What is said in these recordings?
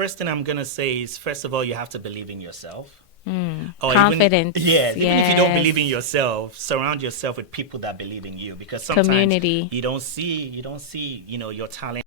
first thing I'm gonna say is, first of all, you have to believe in yourself. Or Confidence. even if you don't Yes. believe in yourself, surround yourself with people that believe in you, because sometimes Community. you don't see your talent.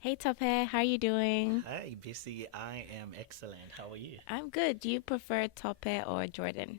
Hey Tope, how are you doing? Hi, BC, I am excellent. How are you? I'm good. Do you prefer Tope or Jordan?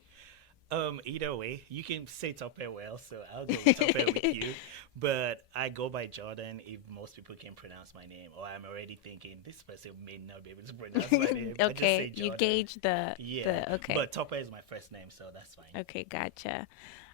Either way, you can say Tope well, so I'll go with Tope with you. But I go by Jordan if most people can pronounce my name, or I'm already thinking this person may not be able to pronounce my name. I just say Okay, you Jordan. gauge the Yeah, the okay. but Tope is my first name, so that's fine. Okay, gotcha.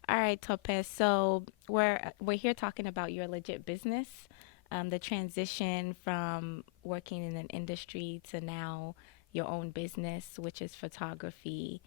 All right, Tope. So we're here talking about your legit business, the transition from working in an industry to now your own business, which is photography.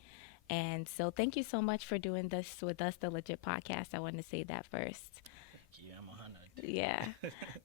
And so thank you so much for doing this with us, the Legit Podcast. I want to say that first. Thank you. I'm Yeah.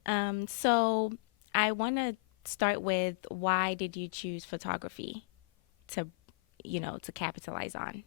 honored. So I want to start with why did you choose photography to, to capitalize on?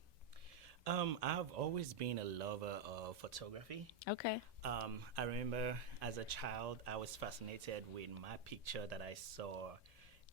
I've always been a lover of photography. Okay. I remember as a child, I was fascinated with my picture that I saw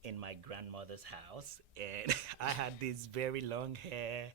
in my grandmother's house, and I had this very long hair,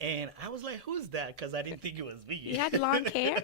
and I was like, "Who's that?" Because I didn't think it was You me. had long hair?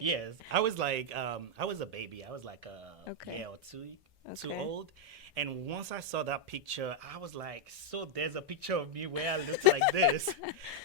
Yes, I was like, I was a baby. I was like a Okay. year or two Okay. old, and once I saw that picture, I was like, "So there's a picture of me where I looked like this,"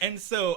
and so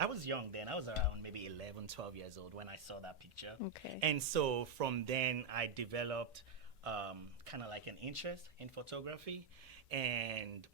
I was young then. I was around maybe 11, 12 years old when I saw that picture, Okay. and so from then I developed kind of like an interest in photography. And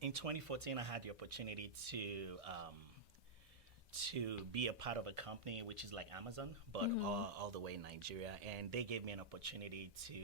in 2014, I had the opportunity to be a part of a company which is like Amazon, but all the way in Nigeria. And they gave me an opportunity to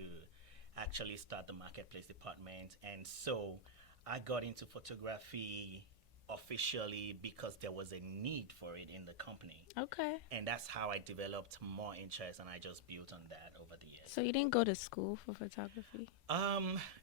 actually start the marketplace department. And so I got into photography officially because there was a need for it in the company. Okay. And that's how I developed more interest, and I just built on that over the years. So you didn't go to school for photography?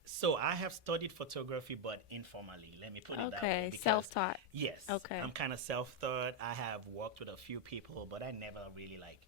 So I have studied photography, but informally. Let me put it that way, Okay. because Self-taught. yes, Okay. I'm kind of self-taught. I have worked with a few people, but I never really like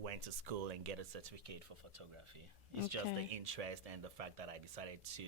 went to school and get a certificate for photography. It's just the Okay. interest and the fact that I decided to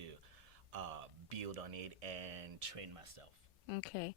build on it and train myself. Okay.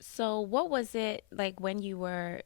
So what was it like when you were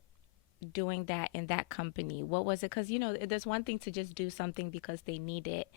doing that in that company? What was it? Because, there's one thing to just do something because they need it.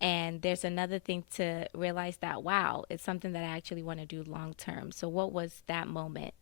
And there's another thing to realize that, wow, it's something that I actually want to do long term. So what was that moment?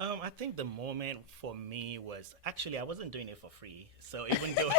I think the moment for me was actually I wasn't doing it for free. So even though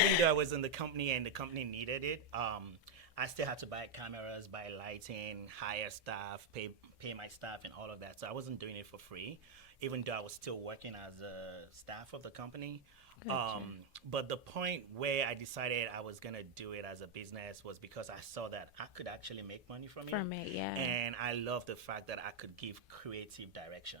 I was in the company and the company needed it, I still had to buy cameras, buy lighting, hire staff, pay my staff, and all of that. So I wasn't doing it for free, even though I was still working as a staff of the company. Gotcha. But the point where I decided I was gonna do it as a business was because I saw that I could actually make money from it, From it, yeah. and I love the fact that I could give creative direction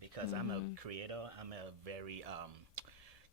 because I'm a creator. I'm a very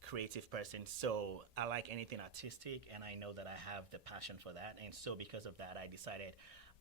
creative person, so I like anything artistic, and I know that I have the passion for that. And so because of that, I decided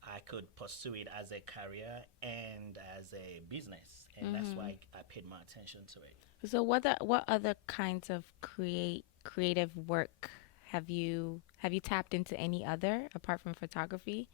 I could pursue it as a career and as a business, and that's why I paid more attention to it. So what other kinds of creative work have you tapped into any other apart from photography?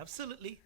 Absolutely.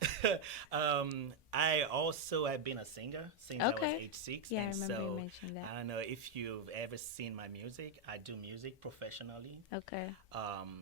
I also have been a singer since I was Okay. age 6, Yeah, I and remember you so mentioning that. I don't know if you've ever seen my music. I do music professionally. Okay. Um,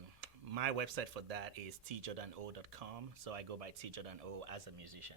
my website for that is tjordano.com. So I go by tjordano as a musician.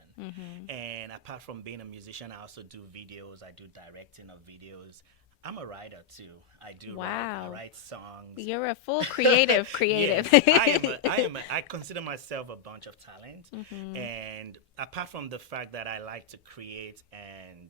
And apart from being a musician, I also do videos. I do directing of videos. I'm a writer too. I do write. I Wow. write songs. You're a full creative. Yes, I consider myself a bunch of talent. And apart from the fact that I like to create and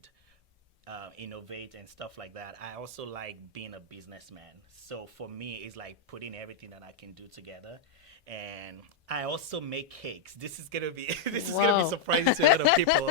innovate and stuff like that, I also like being a businessman. So for me, it's like putting everything that I can do together. And I also make cakes. This is gonna be this is gonna be Whoa. surprising to a lot of people.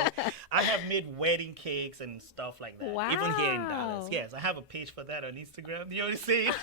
I have made wedding cakes and stuff like that, even here in Dallas. Wow. Yes, I have a page for that on Instagram. You already see it.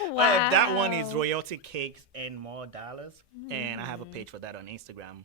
That one is Wow. Royalty Cakes and More Dollars, and I have a page for that on Instagram.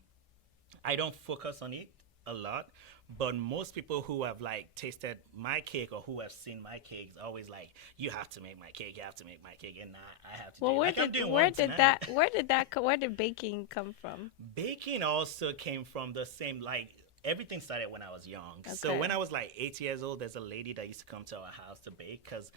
I don't focus on it a lot, But most people who have like tasted my cake or who have seen my cakes always like, you have to make my cake, you have to make my cake, and I have to do Well, it. Like I'm doing one tonight. where did baking come from? Baking also came from the same, like, everything started when I was young. So when Okay. I was like 8 years old, there's a lady that used to come to our house to bake because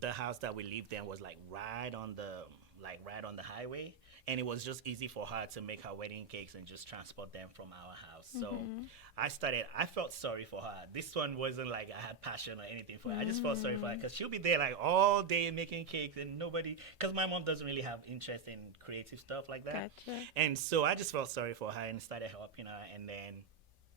the house that we lived in was like right on the highway, and it was just easy for her to make her wedding cakes and just transport them from our house. So Mhm. I felt sorry for her. This one wasn't like I had passion or anything for her. I just felt sorry for her Mm. because she'll be there like all day making cakes and nobody, because my mom doesn't really have interest in creative stuff like that. Gotcha. And so I just felt sorry for her and started helping her. And then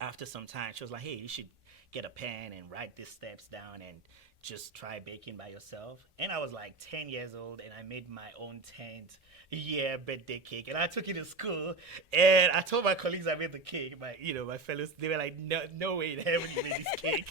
after some time, she was like, "Hey, you should get a pen and write these steps down and just try baking by yourself." And I was like 10 years old and I made my own 10th year birthday cake and I took it to school and I told my colleagues I made the cake. My fellows, they were like, "No, no way, in heaven you made this cake."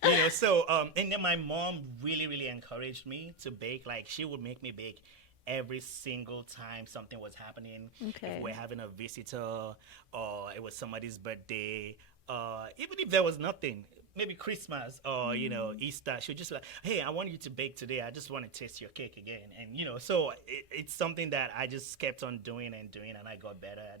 And then my mom really, really encouraged me to bake. Like, she would make me bake every single time something was happening. If Okay. we're having a visitor or it was somebody's birthday, even if there was nothing, maybe Christmas or Mm. Easter, she'd just be like, "Hey, I want you to bake today. I just want to taste your cake again." And so it's something that I just kept on doing and doing, and I got better at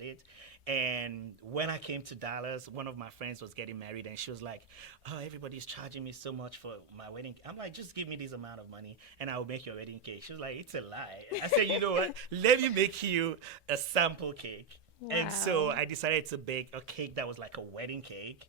it. And when I came to Dallas, one of my friends was getting married, and she was like, "Oh, everybody's charging me so much for my wedding." I'm like, "Just give me this amount of money, and I will make your wedding cake." She was like, "It's a lie." I said, "You know what? Let me make you a sample cake." And so Wow. I decided to bake a cake that was like a wedding cake,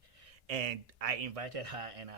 and I invited her and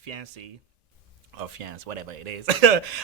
fiance or fiance, whatever it is.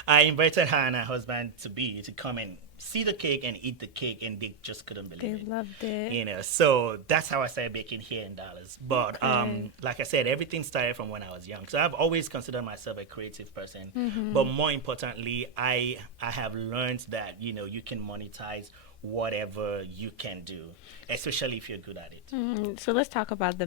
I invited her and her husband to come and see the cake and eat the cake, and they just couldn't believe They it. loved it. So that's how I started baking here in Dallas. But Okay. like I said, everything started from when I was young. So I've always considered myself a creative person. But Mhm. more importantly, I have learned that you can monetize whatever you can do, especially if you're good at it. So let's talk about the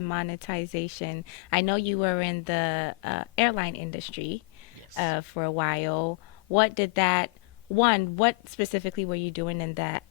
monetization. I know you were in the airline industry Yes. for a while. What did that one? What specifically were you doing in that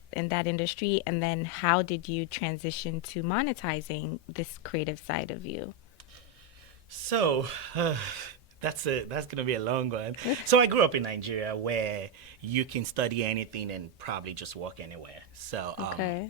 industry, and then how did you transition to monetizing this creative side of you? So that's gonna be a long one. So I grew up in Nigeria, where you can study anything and probably just work anywhere. So Okay.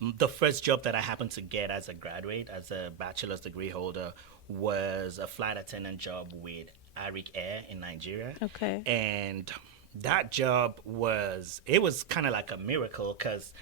the first job that I happened to get as a graduate, as a bachelor's degree holder, was a flight attendant job with Arik Air in Nigeria, Okay. and that job was kind of like a miracle because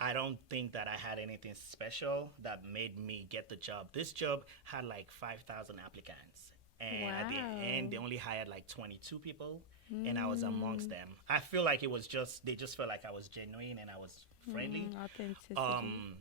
I don't think that I had anything special that made me get the job. This job had like 5,000 applicants. And at the end, Wow. they only hired like 22 people, and I was amongst Mm. them. I feel like they just felt like I was genuine and I was friendly. Authenticity. Um,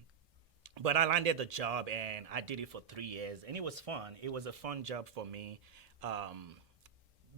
but I landed the job and I did it for 3 years, and it was fun. It was a fun job for me. Um,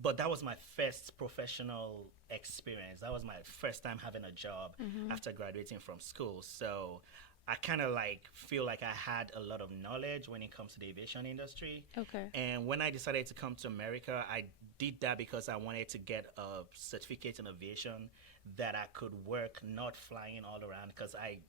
but that was my first professional experience. That was my first time having a job Mhm. after graduating from school. So I kind of like feel like I had a lot of knowledge when it comes to the aviation industry. Okay. And when I decided to come to America, I did that because I wanted to get a certificate in aviation that I could work not flying all around because I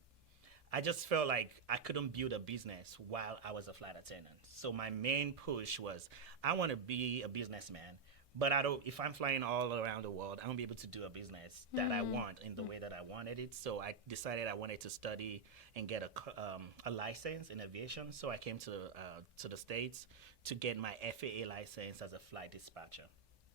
just felt like I couldn't build a business while I was a flight attendant. So my main push was I want to be a businessman, but I don't. If I'm flying all around the world, I won't be able to do a business that I Mm. want in the way that I wanted it. So I decided I wanted to study and get a license in aviation. So I came to the states to get my FAA license as a flight dispatcher.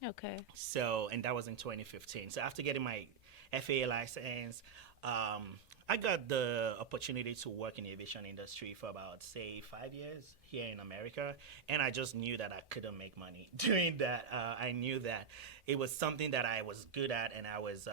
Okay. So, and that was in 2015. So after getting my FAA license, I got the opportunity to work in the aviation industry for about, say, 5 years here in America. And I just knew that I couldn't make money doing that. I knew that it was something that I was good at and I was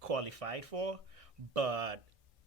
qualified for, but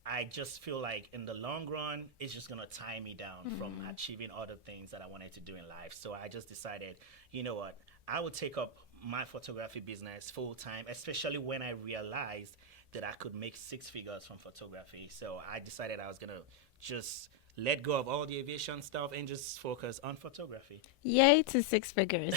I just feel like in the long run, it's just gonna tie me down from Mm. achieving other things that I wanted to do in life. So I just decided, you know what, I would take up my photography business full time, especially when I realized that I could make six figures from photography. So I decided I was gonna just let go of all the aviation stuff and just focus on photography. Yay to six figures.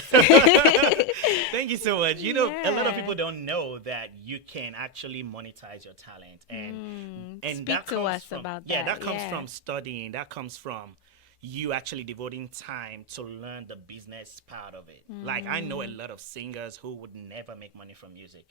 Thank you so much. A lot of Yeah. people don't know that you can actually monetize your talent, and Speak that to comes us from, about yeah, that. that comes Yeah. from studying. That comes from you actually devoting time to learn the business part of it. Like I know a lot of singers who would never make money from music,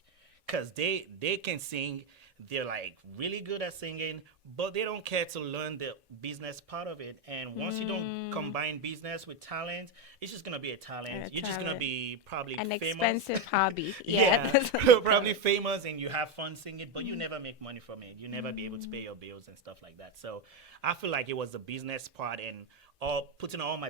because they can sing, they're like really good at singing, but they don't care to learn the business part of it. And once you don't Mm, combine business with talent, it's just gonna be a talent. You're just gonna talent. be probably An famous. expensive hobby. Yeah, Yeah, that's what they call probably it. famous, and you have fun singing, but you never make money from it. You never be able to pay your bills and stuff like that. So I feel like it was the business part and all putting all my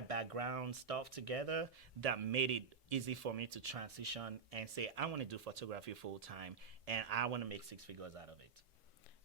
background stuff together that made it easy for me to transition and say I want to do photography full time and I want to make six figures out of it.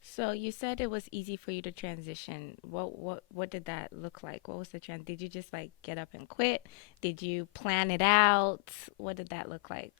So you said it was easy for you to transition. What did that look like? What was the trend? Did you just like get up and quit? Did you plan it out? What did that look like?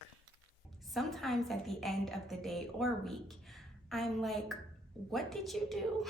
Sometimes at the end of the day or week, I'm like, what did you do?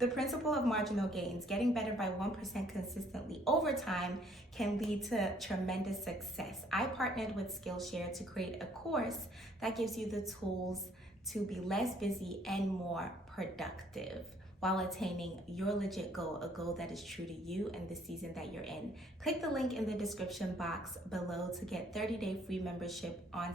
The principle of marginal gains, getting better by 1% consistently over time, can lead to tremendous success. I partnered with Skillshare to create a course that gives you the tools to be less busy and more productive while attaining your legit goal, a goal that is true to you and the season that you're in. Click the link in the description box below to get 30-day free membership on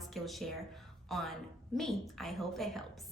Skillshare on me. I hope it helps.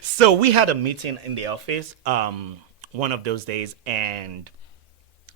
So we had a meeting in the office one of those days, and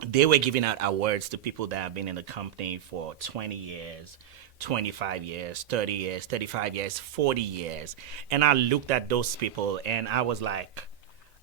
they were giving out awards to people that have been in the company for 20 years, 25 years, 30 years, 35 years, 40 years. And I looked at those people and I was like,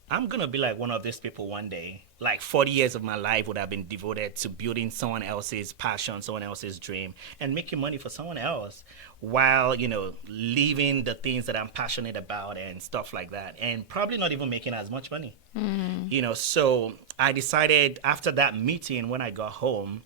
I'm gonna be like one of these people one day. Like 40 years of my life would have been devoted to building someone else's passion, someone else's dream, and making money for someone else, while leaving the things that I'm passionate about and stuff like that, and probably not even making as much money. So I decided after that meeting when I got home,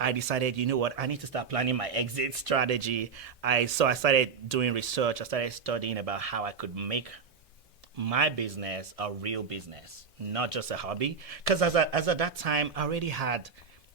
I decided, you know what, I need to start planning my exit strategy. I started doing research. I started studying about how I could make my business a real business, not just a hobby. Because as at that time, I already had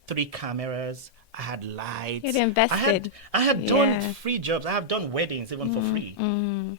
3 cameras. I had You'd lights. invested. I had done Yeah. free jobs. I have done weddings even for free. Mm.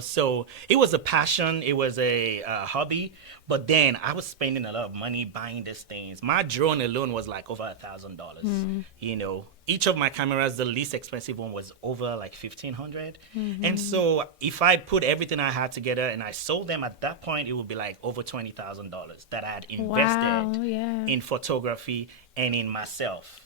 So it was a passion, it was a hobby, but then I was spending a lot of money buying these things. My drone alone was like over $1,000. Each of my cameras, the least expensive one was over like 1,500. And so if I put everything I had together and I sold them at that point, it would be like over $20,000 that I had Wow. invested Yeah. in photography and in myself.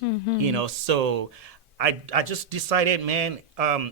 So I just decided, man,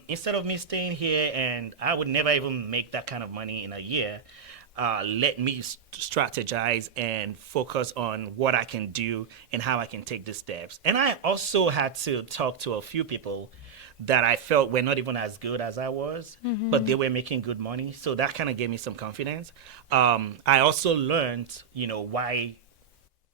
instead of me staying here and I would never even make that kind of money in a year, let me strategize and focus on what I can do and how I can take the steps. And I also had to talk to a few people that I felt were not even as good as I was, but they were making good money. So that kind of gave me some confidence. I also learned, why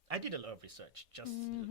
I did a lot of research.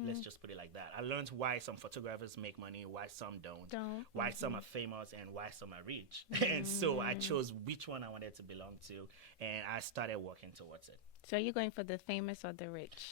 Let's just put it like that. I learned why some photographers make money, why some don't, Don't. why some are famous, and why some are rich. And so I chose which one I wanted to belong to, and I started working towards it. So you're going for the famous or the rich?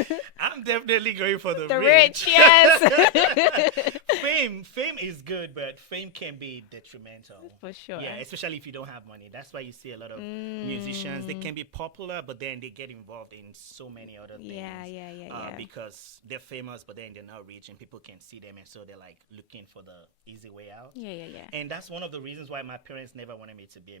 I'm definitely going for the The rich. rich, yes. Fame is good, but fame can be detrimental. For sure. Yeah, especially if you don't have money. That's why you see a lot of musicians. They can be popular, but then they get involved in so many other things. Yeah. Because they're famous, but then they're not rich, and people can see them, and so they're like looking for the easy way out. Yeah. And that's one of the reasons why my parents never wanted me to be a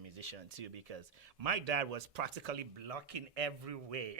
musician too, because my dad was practically blocking every way,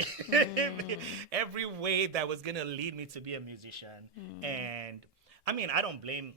every way that was gonna lead me to be a musician. And I mean, I don't blame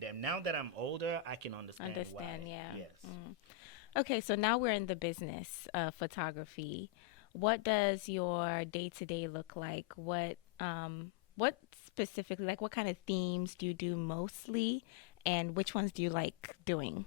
them. Now that I'm older, I can understand why. Understand, yeah. Yes. Okay, so now we're in the business of photography. What does your day to day look like? What specifically, like what kind of themes do you do mostly, and which ones do you like doing?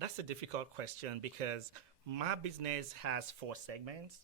That's a difficult question because my business has 4 segments: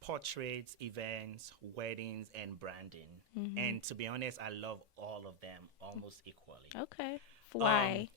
portraits, events, weddings, and branding. And to be honest, I love all of them almost equally. Okay. Um, Why?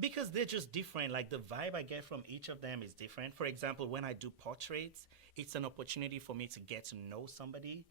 Because they're just different. Like the vibe I get from each of them is different. For example, when I do portraits, it's an opportunity for me to get to know somebody.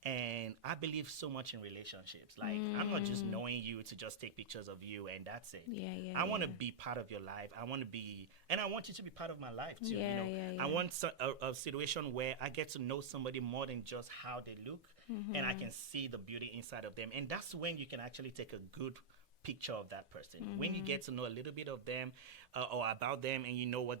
And I believe so much in relationships. Like, I'm not just Mm. knowing you to just take pictures of you and that's it. Yeah, yeah, I want to yeah. be part of your life. I want to be, and I want you to be part of my life too. You Yeah, know, yeah, I yeah. want a situation where I get to know somebody more than just how they look, and I Mhm. can see the beauty inside of them. And that's when you can actually take a good picture of that person. When you Mhm. get to know a little bit of them or about them, and you know what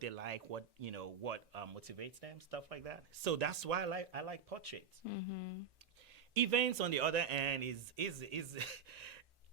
they like, what what motivates them, stuff like that. So that's why I like portraits. Mhm. Events, on the other hand, is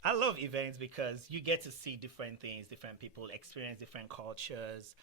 I love events because you get to see different things, different people, experience different cultures.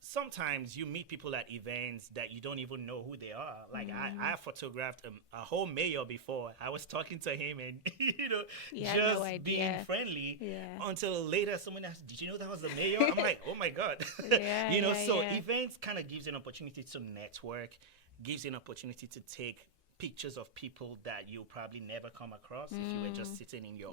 Sometimes you meet people at events that you don't even know who they are. Like I Mhm. photographed a whole mayor before. I was talking to him and You had no just being idea. friendly Yeah. until later someone asked, "Did you know that was the mayor?" I'm like, "Oh my god!" Yeah, yeah, So yeah. events kind of gives you an opportunity to network, gives you an opportunity to take pictures of people that you probably never come across if you were just Mm. sitting in your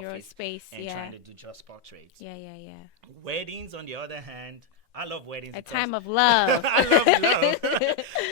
Your office space, and trying yeah. to do just portraits. Yeah, yeah, yeah. Weddings, on the other hand, I love weddings A because time of love. I love love.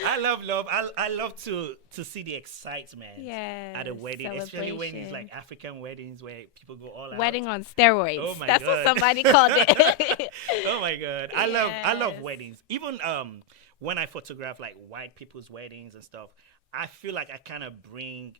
I love love. I love to see the excitement at a Yes, wedding, especially when it's like celebration. African weddings where people go all out. Wedding on Oh steroids. my That's what god. somebody called it. Oh my god. I love Yes. weddings. Even when I photograph like white people's weddings and stuff, I feel like I kind of bring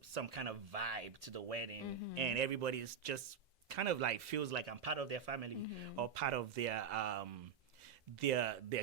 some kind of vibe to the wedding, Mhm. and everybody is just kind of like feels like I'm part of their family Mhm. or part of their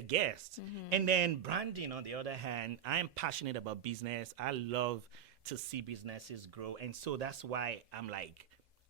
guests. And Mhm. then branding, on the other hand, I'm passionate about business. I love to see businesses grow, and so that's why I'm like,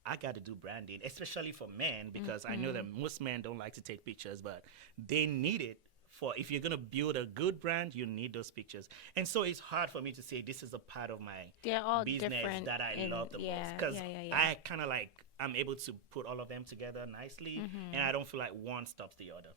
I got to do branding, especially for men, because I know that Mhm. most men don't like to take pictures, but they need it. For if you're gonna build a good brand, you need those pictures, and so it's hard for me to say this is a part of my They're all business different that I in love the most, yeah, because yeah, yeah, yeah. I kind of like I'm able to put all of them together nicely, and Mhm. I don't feel like one stops the other.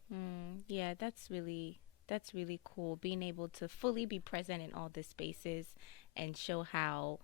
Yeah, that's really cool being able to fully be present in all the spaces and show how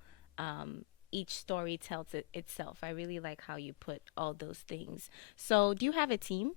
each story tells itself. I really like how you put all those things. So, do you have a team?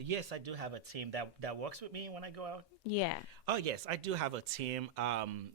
Yes, I do have a team that works with me when I go out. Yeah, Oh yes, I do have a team.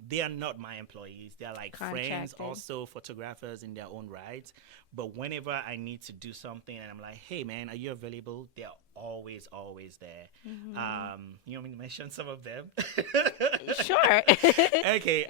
They are not my employees. They are like friends, contracted. also photographers in their own right. But whenever I need to do something and I'm like, "Hey man, are you available?" They're always there. Mhm. You want me to mention some of them? Sure. Okay.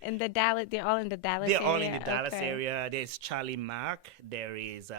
In the Dallas, they're all in the Dallas They're all in the area. Dallas Okay. area. There's Charlie Mack. There is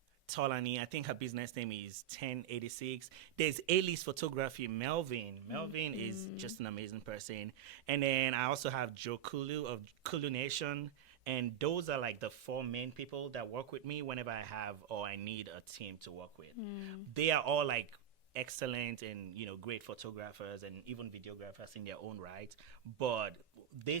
Tolani. I think her business name is 1086. There's A-list photography, Melvin. Melvin is Mhm. just an amazing person. And then I also have Joe Kulu of Kulu Nation. And those are like the four main people that work with me whenever I have or I need a team to work with. Mm. They are all like excellent and great photographers and even videographers in their own right, but they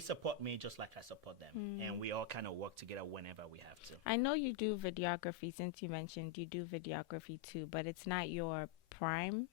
support me just like I support them, and Mm. we all kind of work together whenever we have to. I know you do videography since you mentioned you do videography too, but it's not your prime.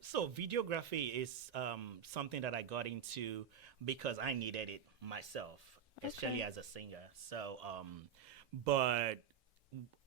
So videography is something that I got into because I needed it myself, especially Okay. as a singer. So, but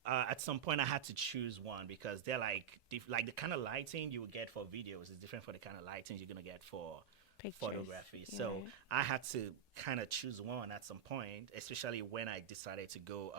at some point I had to choose one because they're like like the kind of lighting you would get for videos is different for the kind of lighting you're gonna get for Pictures. photography. You're So right. I had to kind of choose one at some point, especially when I decided to go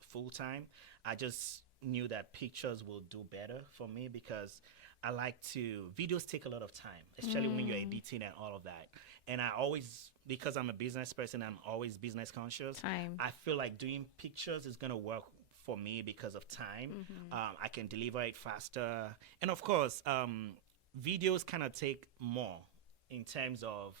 full time. I just knew that pictures will do better for me because I like to videos take a lot of time, especially when you're Mm. editing and all of that. And I always, because I'm a business person, I'm always business conscious. Time. I feel like doing pictures is gonna work for me because of time. Mhm. I can deliver it faster, and of course, videos kind of take more in terms of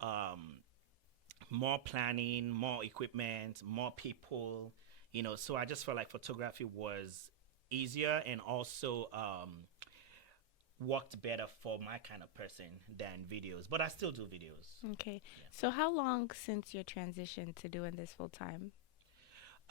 um, more planning, more equipment, more people. So I just felt like photography was easier and also worked better for my kind of person than videos. But I still do videos. Okay. Yeah. So how long since your transition to doing this full time?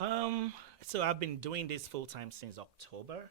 Um, so I've been doing this full time since October.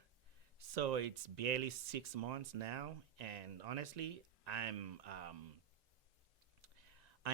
So it's barely 6 months now, and honestly, I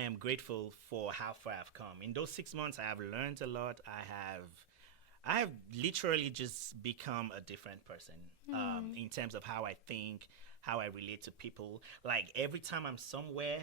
am grateful for how far I've come. In those 6 months, I have learned a lot. I've literally just become a different person in terms of how I think, how I relate to people. Like every time I'm somewhere,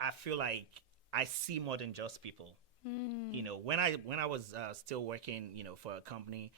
I feel like I see more than just people. When I was still working, for a company,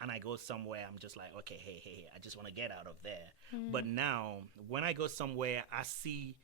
and I go somewhere, I'm just like, okay, hey, I just want to get out of there. But now, when I go somewhere, I see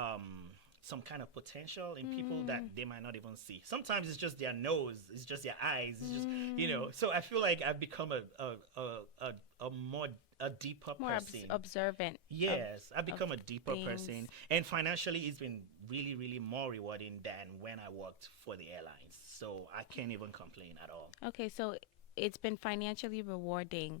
some kind of potential in people that they might not even see. Sometimes it's just their nose, it's just their eyes, it's just. So I feel like I've become a more a deeper More person. observant. Yes, I've Of become a deeper things. person, and financially, it's been really, really more rewarding than when I worked for the airlines. So I can't even complain at all. Okay, so it's been financially rewarding.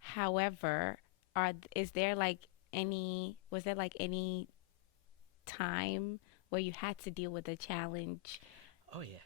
However, is there like was there like any time where you had to deal with a challenge? Oh yeah.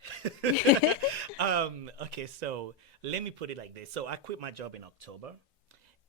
Okay, so let me put it like this. So I quit my job in October,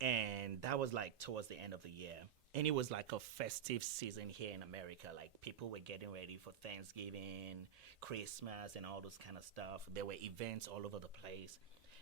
and that was like towards the end of the year. And it was like a festive season here in America. Like people were getting ready for Thanksgiving, Christmas, and all those kind of stuff. There were events all over the place,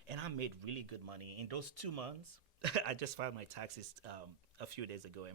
and I made really good money in those 2 months. I just filed my taxes a few days ago,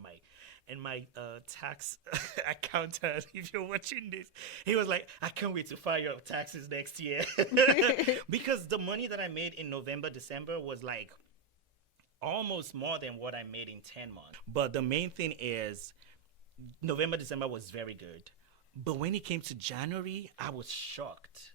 and my tax accountant, if you're watching this, he was like, "I can't wait to file your taxes next year," because the money that I made in November, December was like almost more than what I made in 10 months. But the main thing is, November, December was very good, but when it came to January, I was shocked.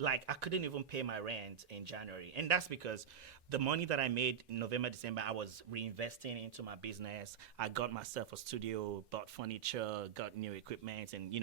Like I couldn't even pay my rent in January, and that's because the money that I made in November, December, I was reinvesting into my business. I got myself a studio, bought furniture, got new equipment, and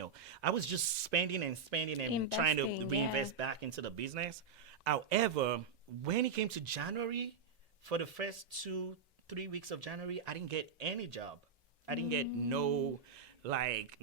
I was just spending and spending and trying to Investing, reinvest back into the business. However, when it came to January, for the first 2, 3 weeks of January, I didn't get any job. I didn't get no, like,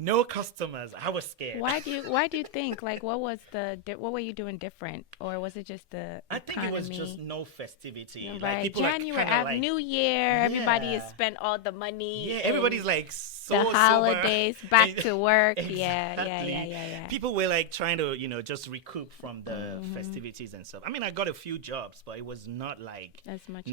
no customers. I was scared. Why do you think, like, what were you doing different, or was it just the I think it was just economy? no festivity. Like Right, people are January, kind of like, New Year, everybody has yeah, spent all the money yeah. and Everybody's like the so sober. holidays, back And- to work. Yeah, yeah, yeah, exactly. yeah, yeah. People were like trying to, just recoup from the Hmm. festivities and stuff. I mean, I got a few jobs, but it was not like As much as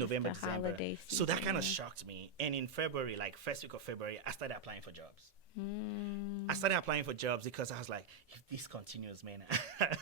November, the December. holiday So that season. kind of Yeah. shocked me. And in February, like first week of February, I started applying for jobs. I Mm. started applying for jobs because I was like, if this continues, man,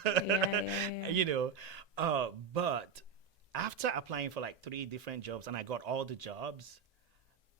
Yeah, yeah, yeah. you know. But after applying for like 3 different jobs, and I got all the jobs,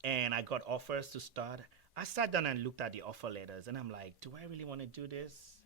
and I got offers to start, I sat down and looked at the offer letters, and I'm like, do I really want to do this?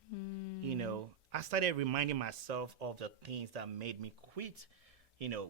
I started reminding myself of the things that made me quit,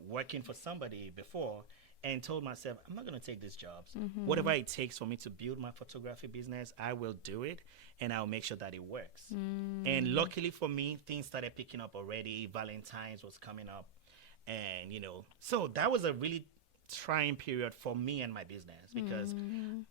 working for somebody before, and told myself, I'm not going to take these jobs. Whatever it takes for me to build my photography business, I will do it, and I'll make sure that it works. And luckily for me, things started picking up already. Valentine's was coming up, and so that was a really trying period for me and my business because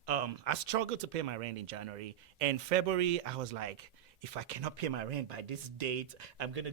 I struggled to pay my rent in January. And February, I was like, if I cannot pay my rent by this date, I'm gonna,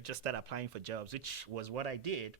just start applying for jobs, which was what I did.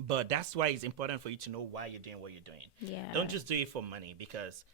But that's why it's important for you to know why you're doing what you're doing. Yeah. Don't just do it for money, because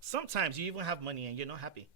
sometimes you even have money and you're not happy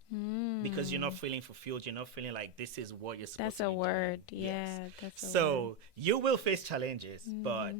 because you're not feeling fulfilled. You're not feeling like this is what you're supposed That's to a be word. doing. Yeah, Yes. that's a word. So you will face challenges, but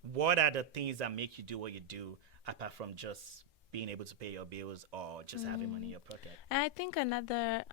what are the things that make you do what you do apart from just being able to pay your bills or just having money in your pocket? And I think another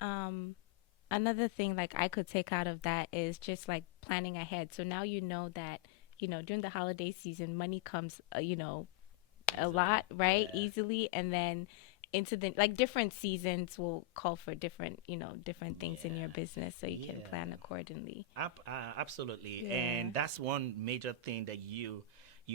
thing like I could take out of that is just like planning ahead. So now you know that, during the holiday season, money comes, a lot, right? Yeah. Easily. And then into the, like, different seasons will call for different, different things in your Yeah. business. So you can Yeah. plan accordingly. Absolutely. Yeah. And that's one major thing that you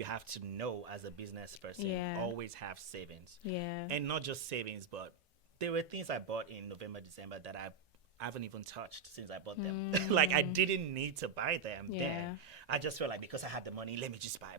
have to know as a business person. Yeah. Always have savings. Yeah. And not just savings, but there were things I bought in November, December that I haven't even touched since I bought them. Like I didn't need to buy them Yeah. then. I just felt like because I had the money, let me just buy.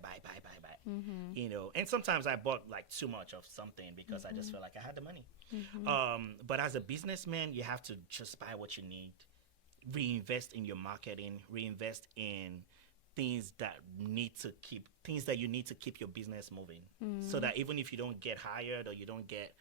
And sometimes I bought like too much of something because I just felt like I had the money. But as a businessman, you have to just buy what you need, reinvest in your marketing, reinvest in things that you need to keep your business moving, so that even if you don't get hired or you don't get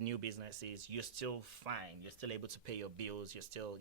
new businesses, you're still fine. You're still able to pay your bills. You're still,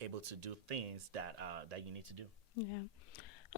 able to do things that you need to do. Yeah.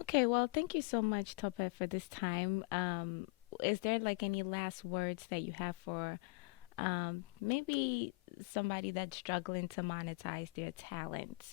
Okay, well, thank you so much, Tope, for this time. Is there like any last words that you have for maybe somebody that's struggling to monetize their talent?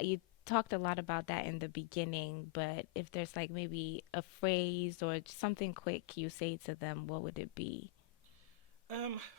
You talked a lot about that in the beginning, but if there's like maybe a phrase or something quick you say to them, what would it be?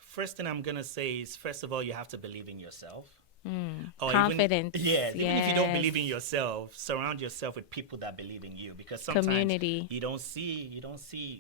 First thing I'm gonna say is, first of all, you have to believe in yourself. Or even, Confidence. yes, even if you don't Yes. believe in yourself, surround yourself with people that believe in you, because sometimes Community. you don't see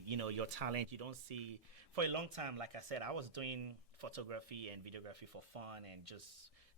your talent. You don't see, for a long time, like I said, I was doing photography and videography for fun and just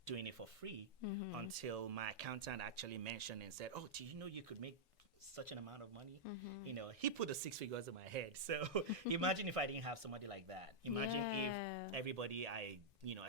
doing it for free, Mm-hmm. until my accountant actually mentioned and said, "Oh, do you know you could make such an amount of money?" He put the six figures in my head. So imagine if I didn't have somebody like that. Imagine Yeah. if everybody I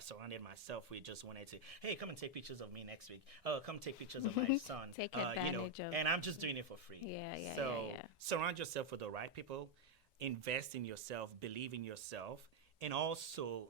surrounded myself with just wanted to, hey, come and take pictures of me next week. Oh, come take pictures of my son. Take advantage of. And I'm just doing it for free. Yeah, yeah, So yeah, yeah. surround yourself with the right people, invest in yourself, believe in yourself, and also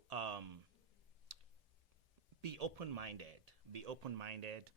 be open minded. Be open minded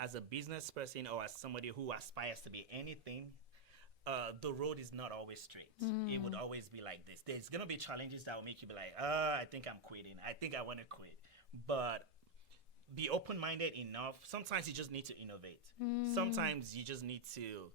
as a business person or as somebody who aspires to be anything. The road is not always straight. It would always be like this. There's gonna be challenges that will make you be like, I think I'm quitting. I think I want to quit. But be open minded enough. Sometimes you just need to innovate. Sometimes you just need to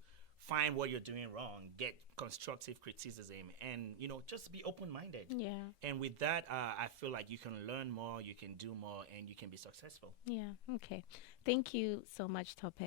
find what you're doing wrong, get constructive criticism, and just be open minded. Yeah. And with that, I feel like you can learn more, you can do more, and you can be successful. Yeah. Okay. Thank you so much, Tope.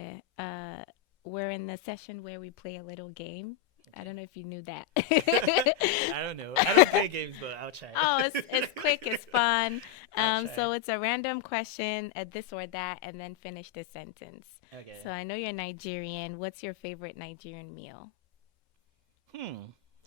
We're in the session where we play a little game. I don't know if you knew that. I don't know. I don't play games, but I'll try. Oh, it's quick, it's fun. I'll try. So it's a random question, a this or that, and then finish the sentence. Okay. So I know you're Nigerian. What's your favorite Nigerian meal?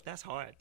That's hard.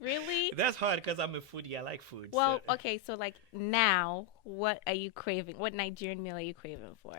Really? That's hard because I'm a foodie. I like food. Well, so. okay, so like now, what are you craving? What Nigerian meal are you craving for?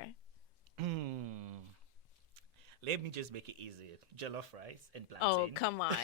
Hmm. Let me just make it easy. Jollof rice and Oh, plantain. come on.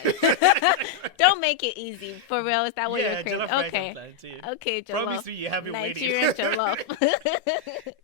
Don't make it easy. For real, is that what Yeah, you're craving? jollof rice Okay. and plantain. Okay, Promise jollof. me you have it waiting. Nigerian jollof.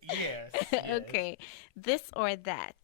Yes, yes. Okay. This or that.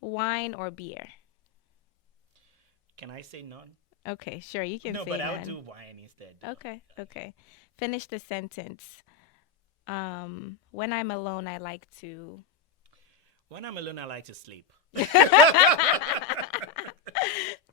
Wine or beer? Can I say none? Okay, sure. You can No, say but I'll none. do wine instead. though. Okay, okay. Finish the sentence. When I'm alone, I like to. When I'm alone, I like to sleep.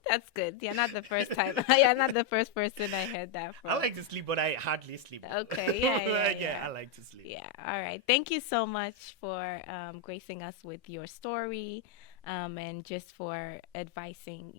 That's good. You're not the first time. You're not the first person I heard that from. I like to sleep, but I hardly sleep. Okay, yeah, Yeah, I like to sleep. Yeah. All right. Thank you so much for gracing us with your story, and just for advising,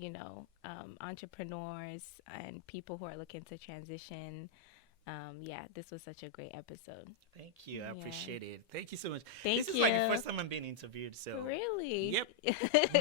entrepreneurs and people who are looking to transition. Yeah, this was such a great episode. Thank you. I Yeah. appreciate it. Thank you so much. Thank This is you. like the first time I'm being interviewed, so Really? Yep.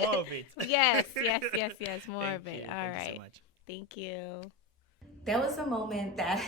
More of it. Yes, yes. More Thank of it. you. All Thank you right. so much. Thank you. There was a moment that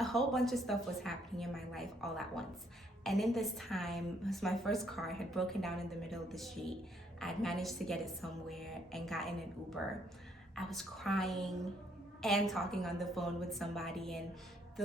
a whole bunch of stuff was happening in my life all at once. And in this time, my first car had broken down in the middle of the street. I'd managed to get it somewhere and gotten an Uber. I was crying and talking on the phone with somebody, and the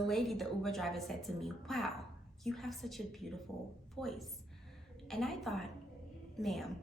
Uber driver said to me, "Wow, you have such a beautiful voice." And I thought, ma'am,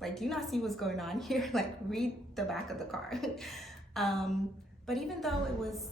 like, do you not see what's going on here? Like, read the back of the car. But even though it was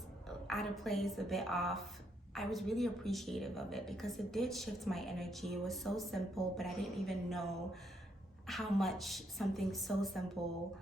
out of place, a bit off, I was really appreciative of it because it did shift my energy. It was so simple, but I didn't even know how much something so simple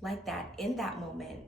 like that in that moment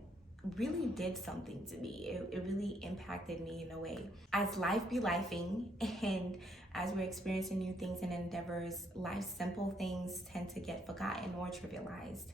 really did something to me. It really impacted me in a way. As life be lifing and as we're experiencing new things and endeavors, life's simple things tend to get forgotten or trivialized.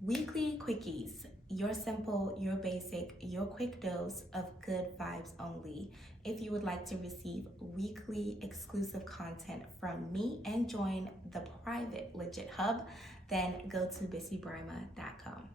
Weekly quickies, your simple, your basic, your quick dose of good vibes only. If you would like to receive weekly exclusive content from me and join the private Legit Hub, then go to bussybrima.com.